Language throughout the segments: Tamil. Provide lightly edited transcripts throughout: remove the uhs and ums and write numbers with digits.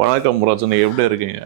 வணக்கம் ரஜினி, எப்படி இருக்கீங்க?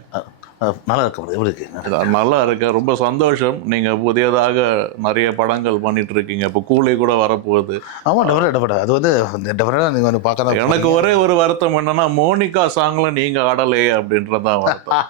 நல்லா இருக்கும். எப்படி இருக்கு? நல்லா இருக்கேன், ரொம்ப சந்தோஷம். நீங்கள் புதியதாக நிறைய படங்கள் பண்ணிட்டு இருக்கீங்க. இப்போ கூலி கூட வரப்போகுது. ஆமாம், டெஃபரெண்ட். அது வந்து டெஃபரெண்டாக நீங்கள் வந்து பார்க்க தான். எனக்கு ஒரே ஒரு வருத்தம் என்னன்னா, மோனிகா சாங்ல நீங்கள் ஆடலையே அப்படின்றதான் வருத்தம்.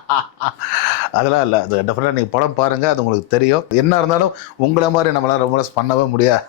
அதெல்லாம் இல்லை, அது டெஃபரெண்டாக நீங்கள் படம் பாருங்கள், அது உங்களுக்கு தெரியும். என்ன இருந்தாலும் உங்களை மாதிரி நம்மளால் ரொம்ப பண்ணவே முடியாது.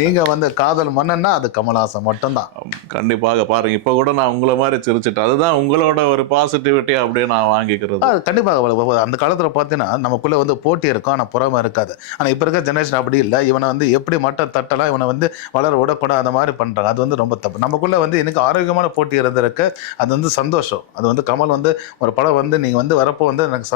நீங்கள் வந்து காதல் மன்னன்னா அது கமல்ஹாசன் மட்டும்தான். கண்டிப்பாக பாருங்க, இப்போ கூட நான் உங்களை மாதிரி சிரிச்சிட்டேன். அதுதான் உங்களோட ஒரு பாசிட்டிவிட்டி அப்படியே நான் வாங்கிக்கிறது. கண்டிப்பாக. அந்த காலத்தில் பார்த்தீங்கன்னா நமக்குள்ளே வந்து போட்டி இருக்கும், ஆனால் புறமை இருக்காது. ஆனால் இப்போ இருக்க ஜெனரேஷன் அப்படி இல்லை. இவனை வந்து எப்படி மட்டம் தட்டலாம், இவனை வந்து வளர விடக்கூடாது, அந்த மாதிரி பண்ணுறாங்க. அது வந்து ரொம்ப தப்பு. நமக்குள்ளே வந்து எனக்கு ஆரோக்கியமான போட்டி இருந்திருக்கு. அது வந்து சந்தோஷம். அது வந்து கமல் வந்து ஒரு படம் வந்து நீங்கள் வந்து வரப்போ வந்து எனக்கு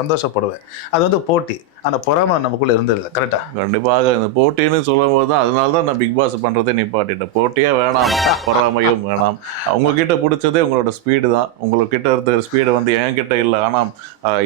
சந்தோஷப்படுவேன். அது வந்து போட்டி, ஆனால் பொறாமை நமக்குள்ளே இருந்ததில்லை. கரெக்டாக? கண்டிப்பாக. இந்த போட்டின்னு சொல்லும் போது தான், அதனால தான் நான் பிக் பாஸ் பண்ணுறதே நிப்பாட்டிட்டேன். போட்டியே வேணாம், பொறாமையும் வேணாம். உங்ககிட்ட பிடிச்சதே உங்களோட ஸ்பீடு தான். உங்ககிட்ட இருக்கிற ஸ்பீடு வந்து என்கிட்ட இல்லை. ஆனால்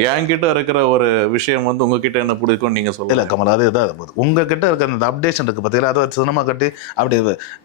என்கிட்ட இருக்கிற ஒரு விஷயம் வந்து உங்ககிட்ட என்ன பிடிக்கும்னு நீங்கள் சொல்லுங்கள். இல்லை கமல், அது இதான் உங்ககிட்ட இருக்கிற அந்த அப்டேஷன் இருக்குது பார்த்தீங்களா, அதை வச்சு சினிமா கட்டி அப்படி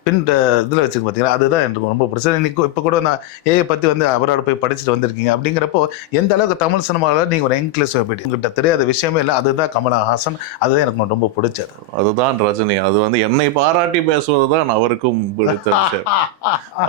பின் இதில் வச்சுக்க பார்த்தீங்களா, அதுதான் எனக்கு ரொம்ப பிடிச்சது. இன்னைக்கு இப்போ கூட நான் ஏஐ பற்றி வந்து அவரோட போய் படிச்சுட்டு வந்திருக்கீங்க. அப்படிங்கிறப்போ எந்த அளவுக்கு தமிழ் சினிமாவில் நீங்கள் ஒரு இங்கிலீஷ் போயிட்டு உங்கள்கிட்ட தெரியாத விஷயமே இல்லை. அதுதான் கமலஹாசன். அதுதான் எனக்கு ரொம்ப பிடிச்சது. அதுதான் ரஜினி. அது வந்து என்னை பாராட்டி பேசுவது தான் அவருக்கும் பிடித்த விஷயம்.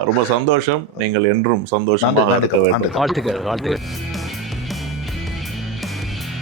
ரொம்ப சந்தோஷம். நீங்கள் என்றும் சந்தோஷமாக இருக்க வேண்டும். வாழ்த்துக்கள்.